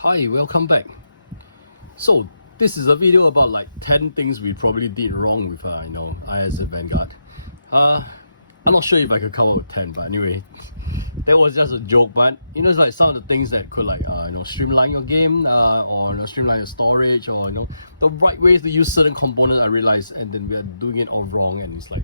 Hi, welcome back. So this is a video about like 10 things we probably did wrong with ISS Vanguard. I'm not sure if I could come up with 10, but anyway, that was just a joke. But it's like some of the things that could like streamline your game, or streamline your storage, or the right ways to use certain components. I realized, and then we are doing it all wrong, and it's like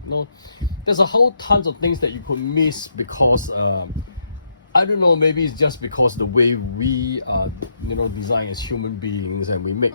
there's a whole tons of things that you could miss because I don't know, maybe it's just because the way we design as human beings, and we make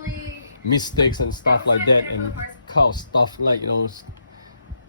mistakes and stuff like that, and kind of stuff like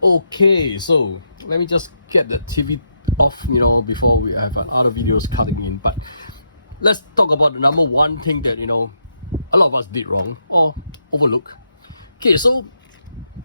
okay, so let me just get the TV off before we have other videos cutting in. But let's talk about the number one thing that a lot of us did wrong or overlook. Okay, so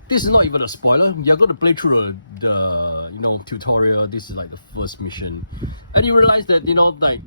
this is not even a spoiler. You're going to play through the tutorial. This is like the first mission, and you realize that like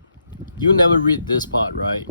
you never read this part, right?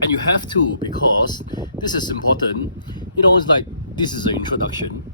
And you have to, because this is important. It's like this is an introduction,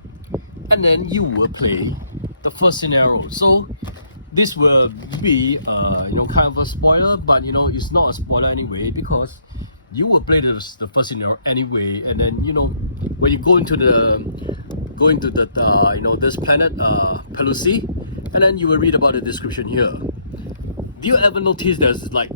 and then you will play the first scenario. So this will be kind of a spoiler, but it's not a spoiler anyway, because you will play the first scenario anyway. And then when you go into the this planet Pelosi, and then you will read about the description here. Do you ever notice there's like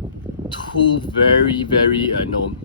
two very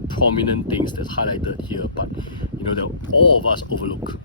prominent things that's highlighted here, but that all of us overlook?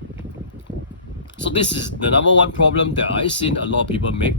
So this is the number one problem that I've seen a lot of people make.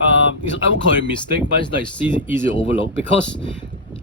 I won't call it a mistake, but it's like easy to overlook, because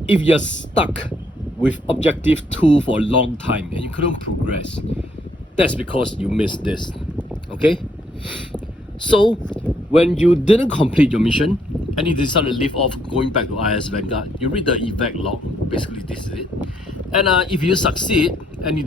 if you're stuck with objective 2 for a long time and you couldn't progress, that's because you missed this. Okay, so when you didn't complete your mission and you decided to leave off going back to ISS Vanguard, you read the evac log. Basically this is it. And if you succeed and you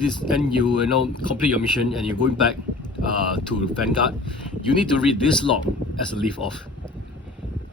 complete your mission and you're going back to Vanguard, you need to read this log as a leave off.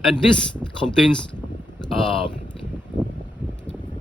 And this contains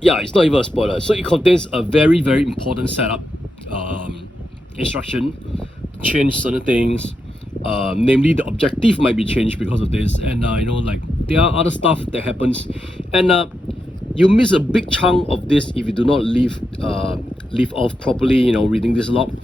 it's not even a spoiler. So it contains a very important setup instruction to change certain things. Namely, the objective might be changed because of this, and like there are other stuff that happens, and you miss a big chunk of this if you do not leave off properly. Reading this log.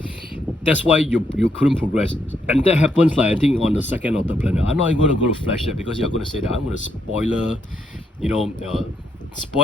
That's why you couldn't progress, and that happens like I think on the second or third planet. I'm not even going to go to flash that, because you're going to say that I'm going to spoil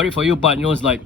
it for you. But it's like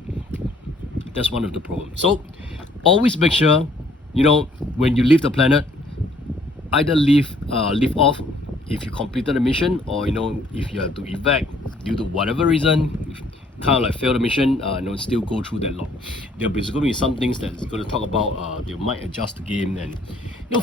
that's one of the problems. So always make sure when you leave the planet, either leave off if you completed the mission, or if you have to evac due to whatever reason, kind of like fail the mission, still go through that log. There'll be going to be some things that's going to talk about. They might adjust the game, and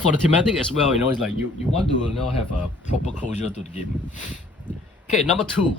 for the thematic as well. It's like you want to have a proper closure to the game. Okay, number 2.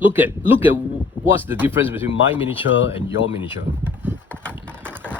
Look at what's the difference between my miniature and your miniature.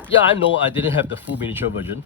Yeah, I know I didn't have the full miniature version.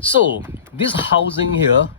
So this housing here,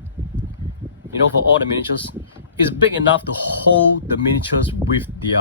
for all the miniatures, is big enough to hold the miniatures with their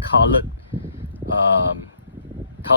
colored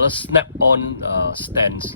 snap-on stands.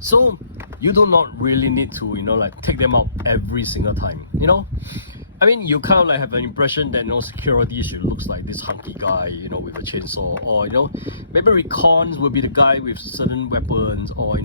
So you do not really need to like take them out every single time. I mean, you kind of like have an impression that security should looks like this hunky guy with a chainsaw, or maybe recons will be the guy with certain weapons, or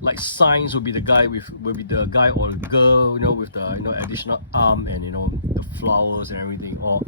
like science will be the guy or the girl with the additional arm and the flowers and everything, or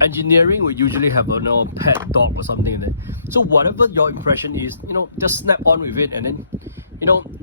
engineering will usually have a pet dog or something like that. So whatever your impression is, just snap on with it, and then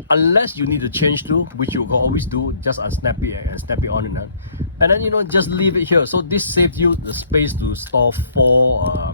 unless you need to change to, which you can always do, just unsnap it and snap it on and then just leave it here. So this saves you the space to store 4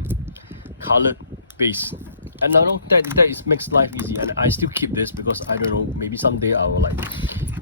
colored base, and that makes life easy. And I still keep this because I don't know, maybe someday I will like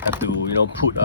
have to put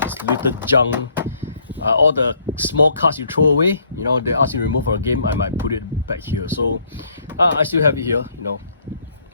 this little junk, all the small cards you throw away, they ask you to remove from a game, I might put it back here. So I still have it here,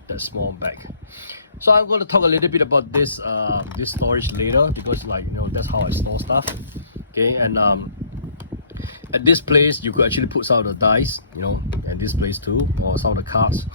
that small bag. So I'm going to talk a little bit about this this storage later, because like that's how I store stuff. Okay, and at this place you could actually put some of the dice, and this place too, or some of the cards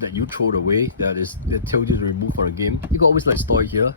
that you throw away that tell you to remove from the game. You can always like store it here.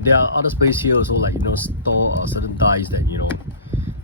There are other space here also, like store certain dice that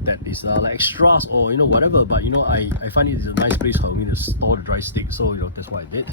that is like extras or you know whatever, but you know I find it is a nice place for me to store the dry stick, so you know that's what I did.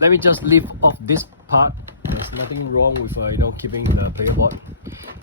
Let me just leave off this part. There's nothing wrong with you know keeping the player board.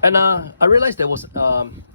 And I realized there was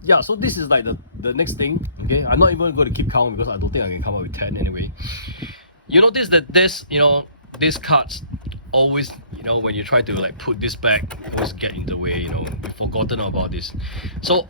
yeah, so this is like the next thing. Okay, I'm not even going to keep count because I don't think I can come up with 10 anyway. You notice that this, you know, these cards always, you know, when you try to like put this back, always get in the way, you know, you've forgotten about this. So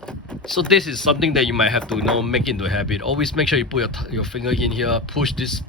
this is something that you might have to, you know, make into a habit. Always make sure you put your finger in here, push this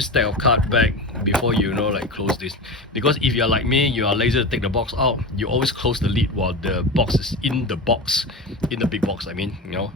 stack of card back before you know like close this. Because if you're like me, you are lazy to take the box out, you always close the lid while the box is in the box, in the big box I mean, you know.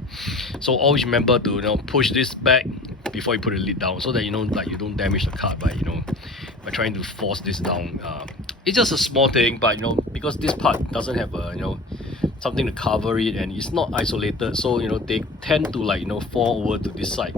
So always remember to, you know, push this back before you put the lid down, so that you know like you don't damage the card by, you know, by trying to force this down. It's just a small thing, but you know, because this part doesn't have a, you know, something to cover it and it's not isolated, so you know they tend to like, you know, fall over to this side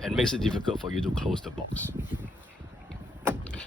and makes it difficult for you to close the box.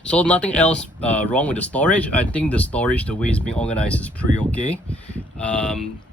So nothing else wrong with the storage. I think the storage, the way it's being organized, is pretty okay.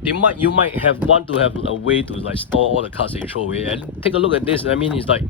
You might want to have a way to like store all the cards that you throw away. And take a look at this. I mean, it's like,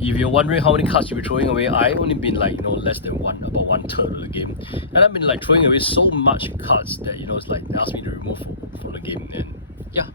if you're wondering how many cards you'll be throwing away, I only been like, you know, less than about 1/3 of the game, and I've been like throwing away so much cards that, you know, it's like they asked me to remove from the game. And yeah,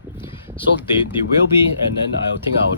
so they will be, and then I'll think I'll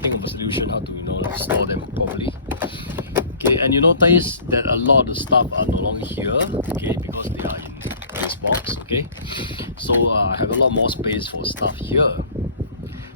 think of a solution how to, you know, like, store them properly. Okay, and you notice that a lot of the stuff are no longer here, okay, because they are in this box. Okay, so I have a lot more space for stuff here.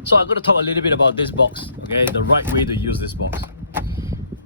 So I'm going to talk a little bit about this box, okay, the right way to use this box.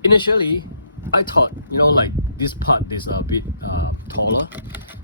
Initially, I thought, you know, like this part is a bit taller,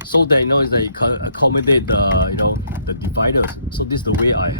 so that, you know, they can accommodate the, you know, the dividers. So this is the way I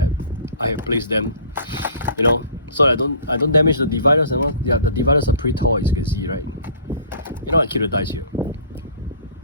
have placed them, you know, so I don't damage the dividers. You know, yeah, the dividers are pretty tall, as you can see, right? You know, I keep the dice here.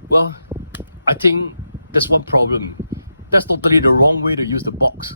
Well, I think there's one problem. That's totally the wrong way to use the box.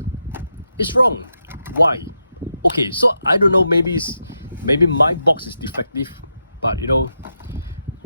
It's wrong. Why? Okay, so I don't know, maybe my box is defective, but you know,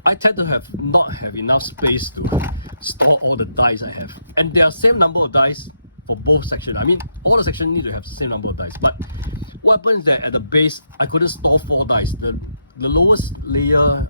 I tend to not have enough space to store all the dice I have. And there are same number of dice for both sections. I mean, all the sections need to have the same number of dice, but what happens is that at the base, I couldn't store 4 dice. The lowest layer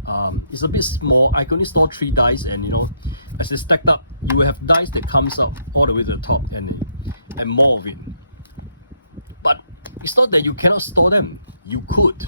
is a bit small. I can only store 3 dice, and you know, as they stacked up, you will have dice that comes up all the way to the top, and more of it. But it's not that you cannot store them. You could.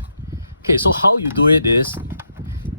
Okay, so how you do it is,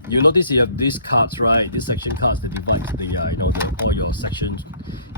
you notice you have these cards, right? These section cards that divide the you know, all your sections,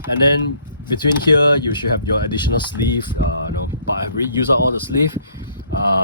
and then between here you should have your additional sleeve. You know, but I've already used up all the sleeve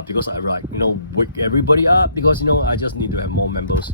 because I like, you know, wake everybody up, because you know I just need to have more members.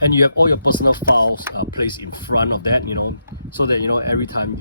And you have all your personal files placed in front of that, you know, so that, you know, every time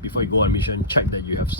before you go on mission, check that you have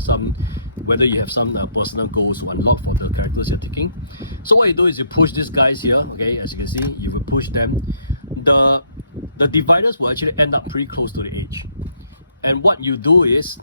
whether you have some personal goals to unlock for the characters you're taking. So what you do is you push these guys here, okay, as you can see, you will push them. The dividers will actually end up pretty close to the edge. And what you do is,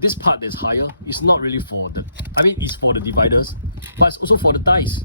this part that's higher is not really for the, I mean, it's for the dividers, but it's also for the dice.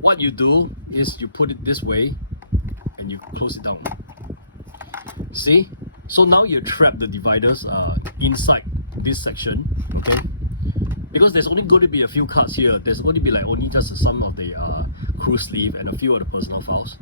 What you do is you put it this way and you close it down. See? So now you trap the dividers inside this section, okay? Because there's only going to be a few cards here. There's only be like only just some of the crew sleeve and a few of the personal files.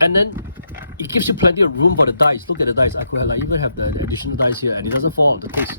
And then it gives you plenty of room for the dice. Look at the dice. I could have, like, even have the additional dice here, and it doesn't fall out of the case.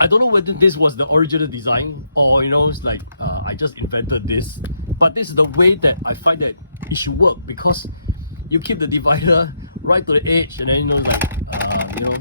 I don't know whether this was the original design, or you know, it's like I just invented this. But this is the way that I find that it should work, because you keep the divider right to the edge, and then, you know, like you know,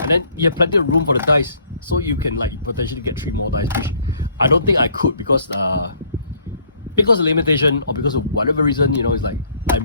and then you have plenty of room for the dice, so you can like potentially get 3 more dice, which I don't think I could, because of limitation, or because of whatever reason, you know, it's like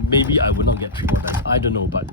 maybe I would not get 3 more dice. I don't know, but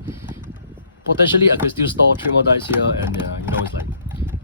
potentially I could still store 3 more dice here, and you know, it's like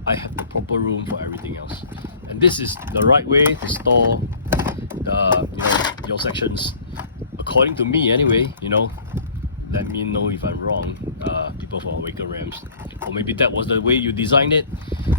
I have the proper room for everything else. And this is the right way to store the, you know, your sections, according to me anyway. You know, let me know if I'm wrong, people from Awaken Rams, or maybe that was the way you designed it.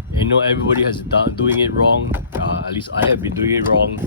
And, you know, everybody has done doing it wrong. At least I have been doing it wrong.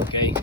Okay.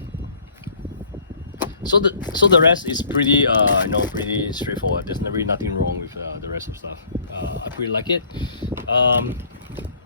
So the rest is pretty you know, pretty straightforward. There's really nothing wrong with the rest of stuff. I pretty like it.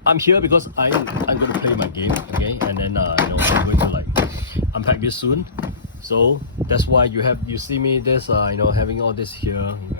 I'm here because I'm going to play my game, okay, and then you know, I'm going to like unpack this soon. So that's why you see me this you know, having all this here and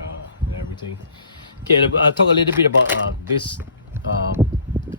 everything. Okay, I'll talk a little bit about this.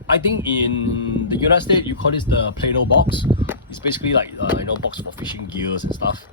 I think in the United States you call this the Plano box. It's basically like you know, box for fishing gears and stuff.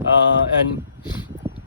And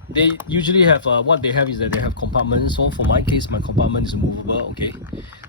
they usually have what they have is that they have compartments. So for my case, my compartment is movable. Okay,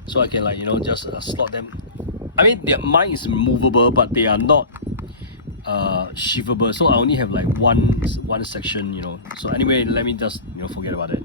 so I can like, you know, just slot them. I mean, mine is movable, but they are not shiftable. So I only have like one section, you know. So anyway, let me just, you know, forget about it.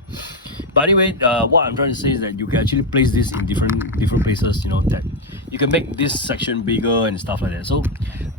But anyway, what I'm trying to say is that you can actually place this in different places, you know, that you can make this section bigger and stuff like that. So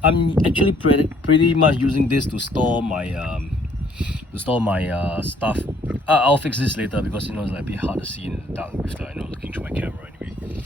I'm actually pretty much using this to store my stuff. I'll fix this later because, you know, it's like a bit hard to see in the dark with the, you know, looking through my camera anyway.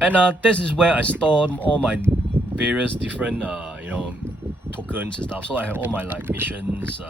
And this is where I store all my various different you know, tokens and stuff. So I have all my like missions,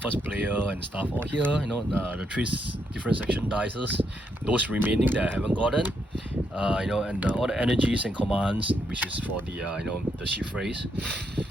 first player and stuff all here, you know, the 3 different section dices, those remaining that I haven't gotten, you know, and all the energies and commands, which is for the you know, the ship phrase.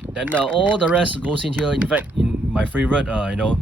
Then all the rest goes in here. In fact, in my favorite you know,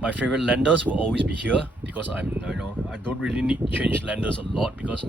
my favorite lenders will always be here, because you know, I don't really need to change lenders a lot, because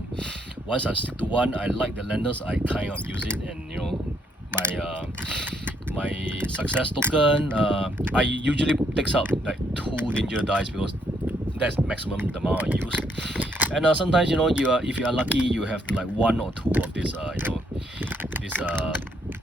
once I stick to one, I like the lenders I kind of use it. And you know, my success token, I usually takes out like 2 danger dice, because that's maximum the amount I use. And sometimes, you know, if you are lucky, you have like 1 or 2 of this you know, this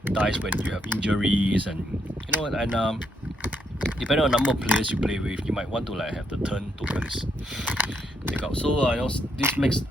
dice when you have injuries, and you know, and depending on the number of players you play with, you might want to like have the turn tokens take out. So you know, this makes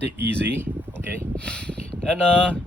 it easy, okay. And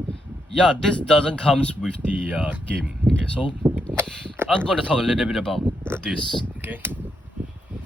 yeah, this doesn't comes with the game. Okay, so I'm going to talk a little bit about this. Okay,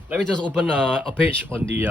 let me just open a page on the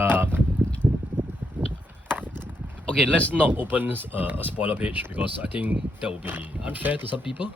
okay, let's not open a spoiler page, because I think that would be unfair to some people.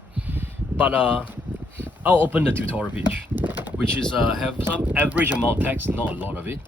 But I'll open the tutorial page, which is have some average amount of text, not a lot of it.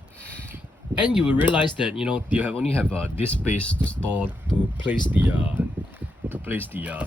And you will realize that, you know, you only have this space to store, to place the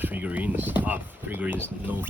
figurines. Figurines, no,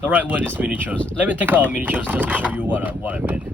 the right word is miniatures. Let me take out miniatures just to show you what I meant.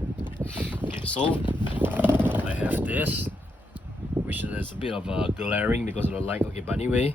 Okay, so I have this, which is a bit of glaring because of the light. Okay, but anyway,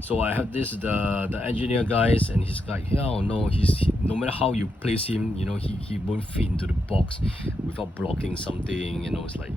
so I have this, the engineer guys, and he's like, oh no, he's, no matter how you place him, you know, he won't fit into the box without blocking something. You know, it's like,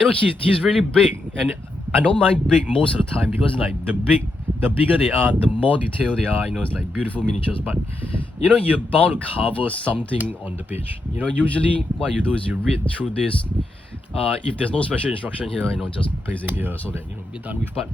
you know, he's really big, and I don't mind big most of the time, because like the bigger they are, the more detailed they are. You know, it's like beautiful miniatures. But you know, you're bound to cover something on the page. You know, usually what you do is you read through this. If there's no special instruction here, you know, just place it here so that, you know, be done with. But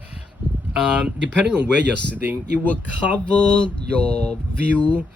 depending on where you're sitting, it will cover your view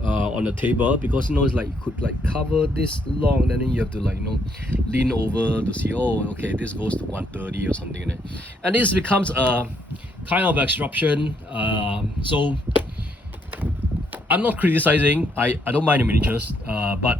on the table, because, you know, it's like you could like cover this long, and then you have to like, you know, lean over to see, oh, okay, this goes to 130 or something like that. And this becomes a kind of obstruction. So I'm not criticizing. I don't mind the miniatures, but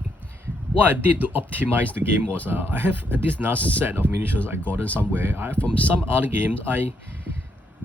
what I did to optimize the game was I have this last set of miniatures I gotten somewhere. From some other games,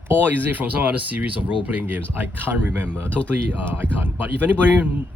or is it from some other series of role-playing games? I can't remember. Totally, I can't. But if anybody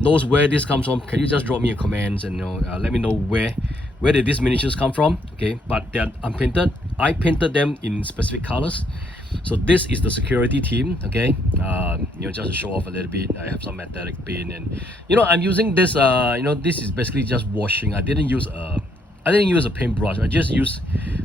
knows where this comes from, can you just drop me a comment and, you know, let me know where did these miniatures come from? Okay, but they're unpainted. I painted them in specific colors. So this is the security team. Okay, you know, just to show off a little bit, I have some metallic paint, and you know, I'm using this. You know, this is basically just washing. I didn't use a paintbrush. I just used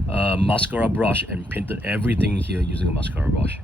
mascara brush and painted everything here using a mascara brush.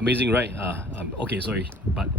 Amazing, right? Okay, sorry, but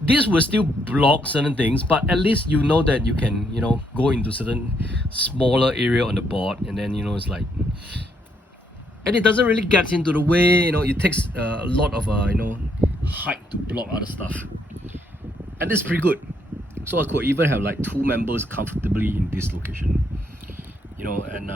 this will still block certain things, but at least you know that you can, you know, go into certain smaller area on the board, and then, you know, it's like, and it doesn't really get into the way. You know, it takes a lot of you know, height to block other stuff, and this is pretty good. So I could even have like 2 members comfortably in this location, you know. And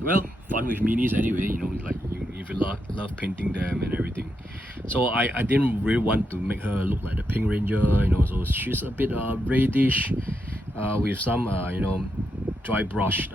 well, fun with minis anyway, you know, like if you love painting them and everything. So I didn't really want to make her look like the Pink Ranger, you know, so she's a bit reddish with some you know, dry brush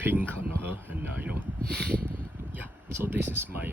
pink on her, and yeah. So this is my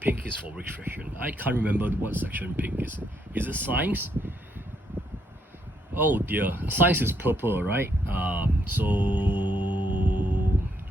pink is for reflection. I can't remember what section pink is. Is it science? Oh dear, science is purple, right? So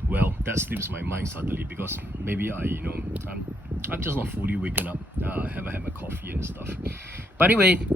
well, that slips my mind suddenly because maybe I'm just not fully waken up. I haven't had my coffee and stuff. But anyway,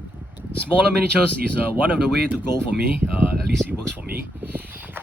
smaller miniatures is one of the way to go for me. At least it works for me.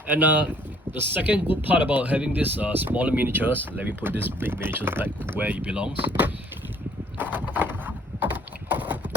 And the second good part about having this smaller miniatures, let me put this big miniatures back where it belongs.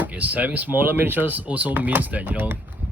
Okay, so having smaller miniatures also means that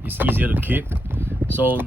it's easier to keep. So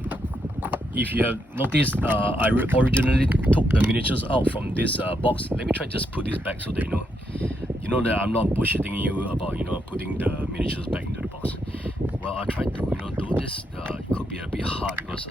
if you have noticed, I originally took the miniatures out from this box. Let me try just put this back so that you know that I'm not bullshitting you about putting the miniatures back into the box. Well, I tried to do this. It could be a bit hard because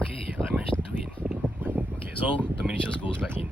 okay, I managed to do it. Okay, so the miniatures goes back in,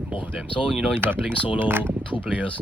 both of them. So if I'm playing solo, 2 players,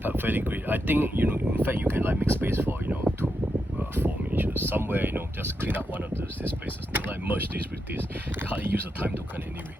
but fairly great. I think in fact you can like make space for 4 miniatures somewhere. Just clean up one of these places. Don't like merge this with this. You hardly use a time token anyway.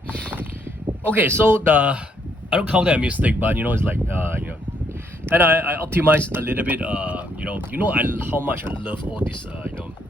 Okay, so I don't count that a mistake, but it's like and I optimized a little bit. How much I love all these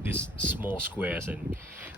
these small squares, and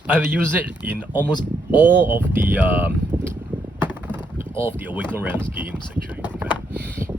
I've used it in almost all of the Awakened Realms games actually.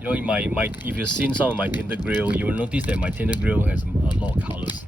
In my if you've seen some of my Tinted Grill, you will notice that my Tinted Grill has a lot of colors.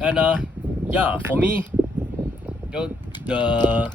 And yeah, for me, the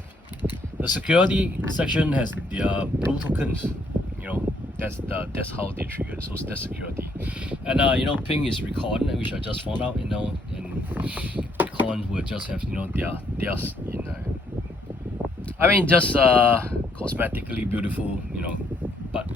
security section has their blue tokens. That's how they trigger. So that's security. And pink is recon, which I just found out. And recon will just have theirs in. I mean, just cosmetically beautiful. But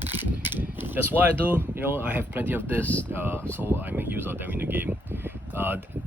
that's what I do. I have plenty of this, so I make use of them in the game,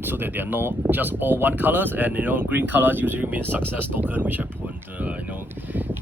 so that they are not just all one colors. And green colors usually means success token, which I put in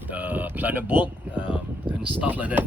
the planet book and stuff like that.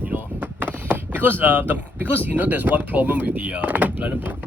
Because there's one problem with the planet book.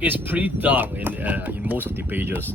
It's pretty dark in most of the pages.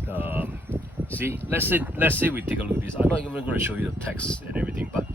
See, let's say we take a look at this. I'm not even going to show you the text and everything, but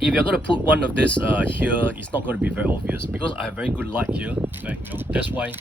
if you're going to put one of this here, it's not going to be very obvious because I have very good light here. In fact, that's why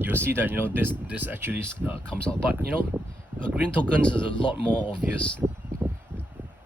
you'll see that this actually comes out. But a green tokens is a lot more obvious.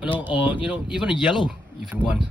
Or even a yellow if you want.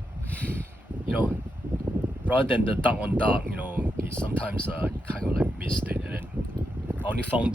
Rather than the dark on dark, it's sometimes you kind of like missed it. And then I only found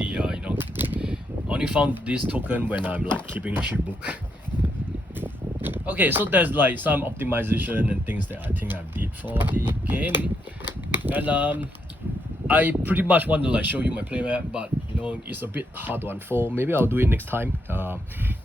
this token when I'm like keeping a shipbook. Okay, so there's like some optimization and things that I think I did for the game, and I pretty much want to like show you my playmap, but it's a bit hard to unfold. Maybe I'll do it next time.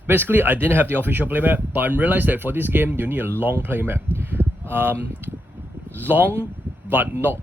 Basically, I didn't have the official playmap, but I realized that for this game you need a long playmap. Long but not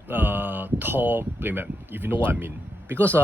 tall playmap, if you know what I mean. Because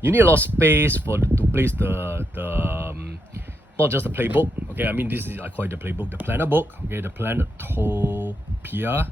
you need a lot of space to place the not just the playbook. Okay, I mean I call it the playbook, the planner book. Okay, the Planetopia.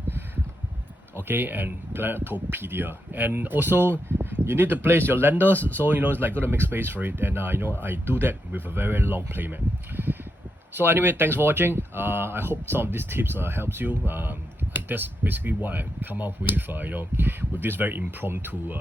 Okay, and Planetopedia. And also you need to place your landers, so it's like gonna make space for it. And I do that with a very long playmat. So anyway, thanks for watching. I hope some of these tips helps you. That's basically what I come up with. With this very impromptu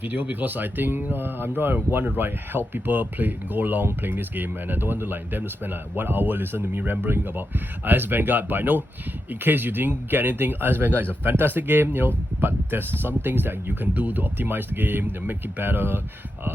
video, because I think I'm not want to help people go along playing this game, and I don't want to them to spend 1 hour listening to me rambling about ISS Vanguard. But I know, in case you didn't get anything, ISS Vanguard is a fantastic game, but there's some things that you can do to optimize the game, to make it better,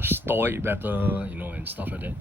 store it better, and stuff like that.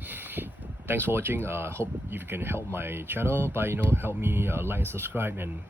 Thanks for watching. Hope if you can help my channel by help me like and subscribe, and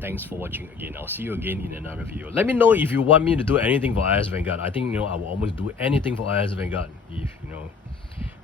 thanks for watching again. I'll see you again in another video. Let me know if you want me to do anything for ISS Vanguard. I think I will almost do anything for ISS Vanguard if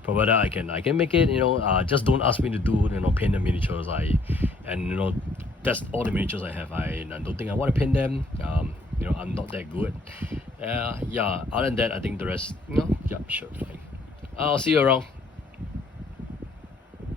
provided I can make it. Just don't ask me to do paint the miniatures. That's all the miniatures I have. I don't think I want to paint them. I'm not that good. Yeah, other than that, I think the rest, yeah, sure, fine. I'll see you around.